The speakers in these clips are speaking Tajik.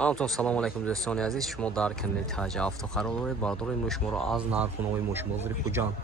ҳаматон салому алайкум дӯстони азиз, шумо дар канали Таҷа авто қарор доред. Бардоред мо шуморо аз нархунои мошинбозори Хуҷанд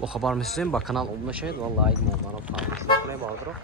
бо хабар месозем. Ба канал обуна шавед ва лайк номаро фармош накунед. Бардоро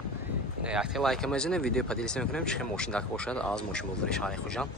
ина якти лайка мезанем, видео падилиса мекунем чихе мошиндак бошад аз мошинбозори шаҳри Хуҷанд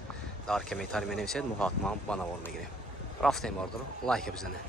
дар комментари менависед, мо ҳатман ба навор мегирем. Рафтем бардоро лайка бизанед.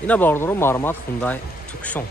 Ина бардоро мармат Hyundai Tucson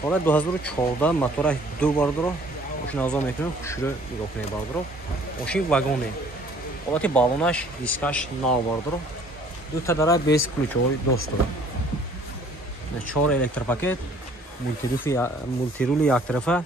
соли 2014 мотора 2 бардоро мошин азо мекунем. Хушро нигоҳ кунед бардоро. Мошин вагоне. Ҳолати балонаш, дискаш нав бардоро. Ду та дара без ключовой доступ. 4 электропакет, мультирули яктарафа.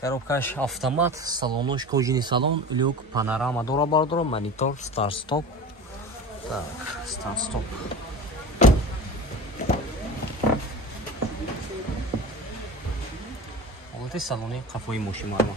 Коробкаш автомат, салонош кожаный салон, люк, панорама дора бардоро, монитор, старт-стоп. Так, старт-стоп. ҳолати салони қафои мошин марма.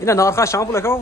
Ина нархаш чанд пул акав?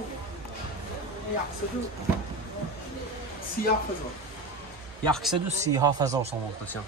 137,000 сом гуфтасям.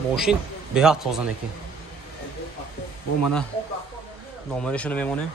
Мошин беҳад тоза неки. Бо мана номерашон мемонем.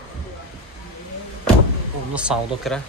Оно савдо кара.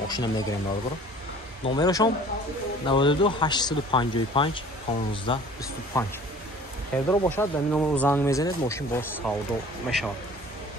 Мошина мегирем бардоро. Номерашон 92 855 15 25. Хердро бошад, ба ин номер занг мезанед, мошин бо савдо мешавад.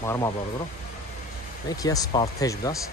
Марма бардоро. Мен Kia Sportage будаст.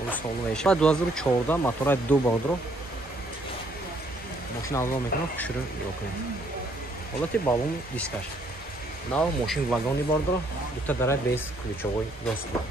Он сол веша. 2014 мотора 2 бардоро. Мошин азо мекунам, хушро ёкунем. Ҳолати балон дискаш. Нав мошин вагони бардоро. Дута дара без ключовой доступ.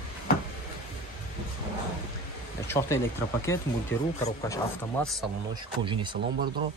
4 электропакет, мультирул, коробкаш автомат, салонош кожаный салон бардоро.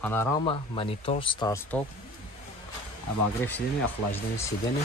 Панорама, монитор, старт-стоп. Обогрев сидений, охлаждение сидений.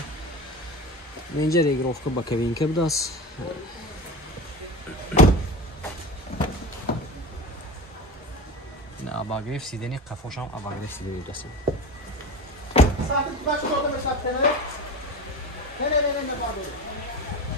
Инҷа регировка ба кабинка будаст. Обогрев сидений, қафошам обогрев сидений будаст.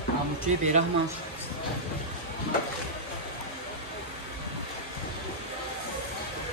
Амучи берахмас.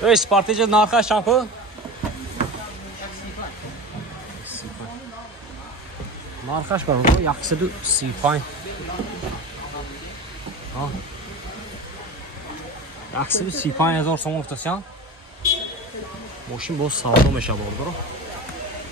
Эй, Sportage нархаш чанд пул? Нархаш бардоро 135. 135,000 сом гуфтасям. Мошин бо савдо меша бардоро.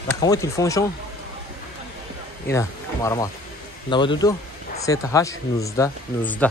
Рақамои телефоншон ина мармат 92 38 19 19.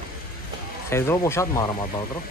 Хердро бошад мармат бардоро.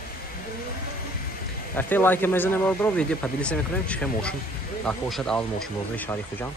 Якте лайк мезанем бардоро, видео падилиса мекунем чихе мошин так бошад аз мошинбозори шаҳри Хуҷанд.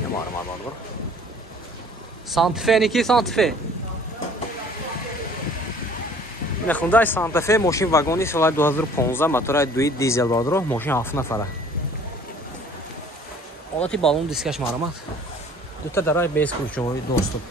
ина мармат бардоро. Santa Fe niki Santa Fe. ина Hyundai Santa Fe мошин вагони соли 2015 мотора 2 дизел бардоро, мошин 7 нафара. ҳолати балон дискаш мармат. Дута дара без ключовой доступ.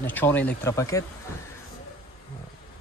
4 электропакет,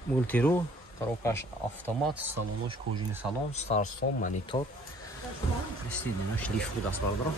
мультирул, коробкаш автомат, салонош кожаный салон, старт-стоп, монитор. Стидено шлиф будаст бардоро.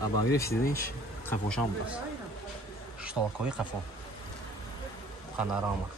Обогрев сиденич қафошам будаст. Шторкои қафо. Панорама.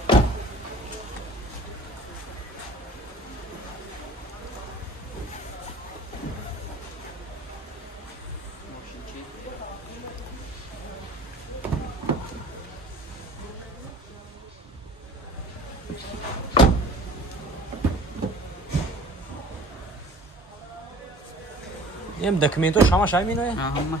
Ем документош ҳамаш ҳаминое? Ҳамаш.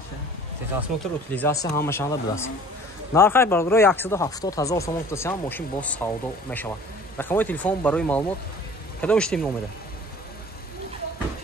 Техосмотр утилизация ҳамаш ҳамда будаст. Нархаш бардоро 170,000 сом гуфтасям, мошин бо савдо мешавад. Рақамои телефон барои маълумот кадом штим номеда?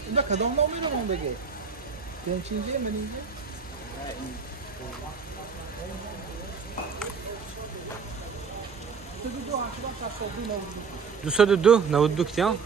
Инда кадом номеда мондаги? Янчинҷи манинҷи? 202 92 китям?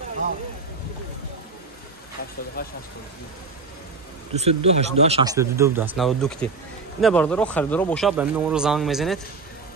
202 88 82 будаст. 92 кити. ина бардоро харидоро бошад, ба ин номеро занг мезанед,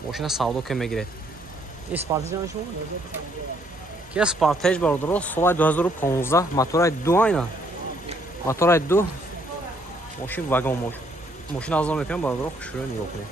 мошина савдо ка мегиред. ин Sportage шумо? Kia Sportage бардоро соли 2015 мотора 2 айна. Мотора 2 мошин вагон мошин азо мекунам бардоро хушро нигоҳ кунед.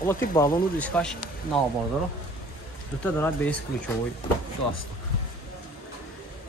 Ҳолати балону дискаш нав бардоро. Тут дара без ключевой заступ.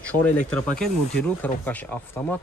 4 электропакет, мультирул, коробкаш автомат.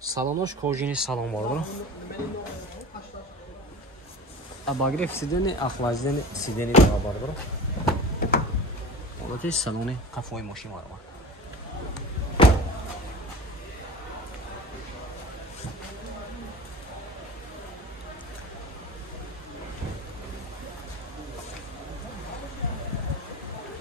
Салонош кожаный салон бар. Обогрев сидений, охлаждение сидений бар. Вот есть салоны кафе машина бар.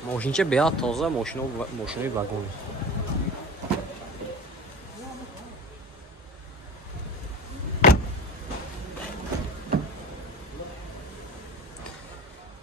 Машинча беат тоза, машиной вагон.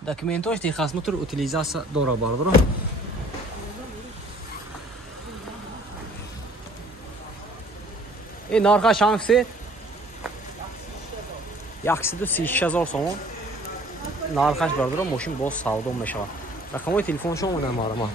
Документош техосмотр утилизация дора бардро. این نرخش چند؟ 136,000 سوم. نرخش بردارم ماشین باز سودا میشه. رقم تلفن شما نمیارم.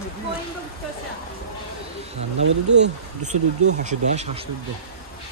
92 222 88 82.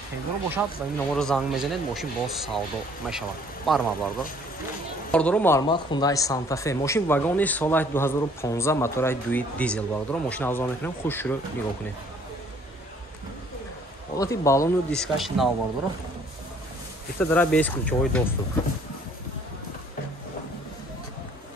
خیلی باشد و این نمره زنگ میزنید ماشین باز سودا میشه. بارما بردار. بردارم معلومات Hyundai Santa Fe ماشین واگن سال 2015 موتور 2 دیزل بردارم ماشین ارزان میکنم خوش شروع نگاه کنید. Вот и баллону дискаш на вардро. Это дара без ключевой доступ.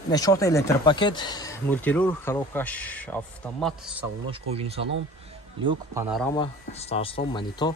На 4 электропакет, мультирул, коробкаш автомат, салонош кожаный салон, люк, панорама, старт-стоп, монитор,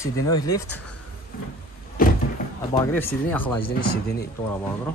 сиденье лифт, обогрев сидений, охлаждение сидений дора вардро.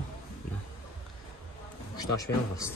Что ж вен вас?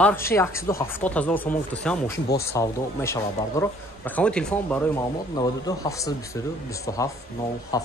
нархши 170,000 сомон гуфтасиам мошин боз савдо мешавад бардоро. Рақамои телефон барои маълумот 92 722 27 07.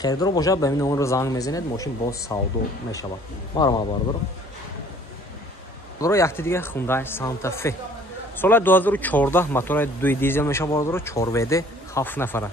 Херидор бошад ба ин номер занг мезанед мошин боз савдо мешавад. Марама бардоро. Бардоро якти дига Hyundai Santa Fe. Соли 2014 мотори 2 дизел мешавад бардоро 4 веде 7 нафара.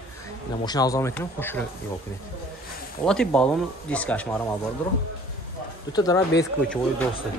Ина мошин авзал мекунем хушро нигоҳ кунед. Ҳолати балон дискаш марама бардоро. Дута дара без ключевой доступ.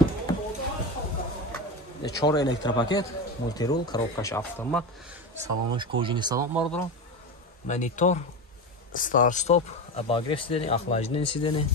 4 электропакет, мультирул, коробкаш автомат, салонош кожаный салон бардро, монитор, старт-стоп, обогрев сидений, охлаждение сидений.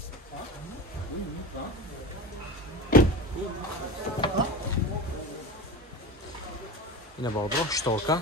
Ина бардро, шторка.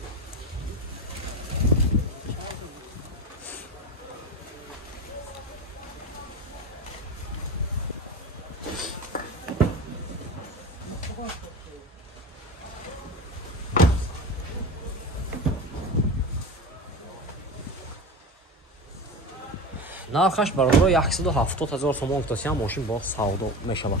нархаш барои 170,000 сомон гуфтасиам мошин боз савдо мешавад.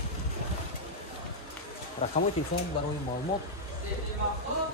Рақамои телефон барои маълумот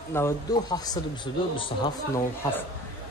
92 722 27 07.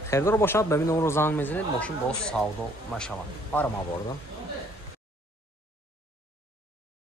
Херидор бошад ба ин номер занг мезанед мошин боз савдо мешавад. Барама борда.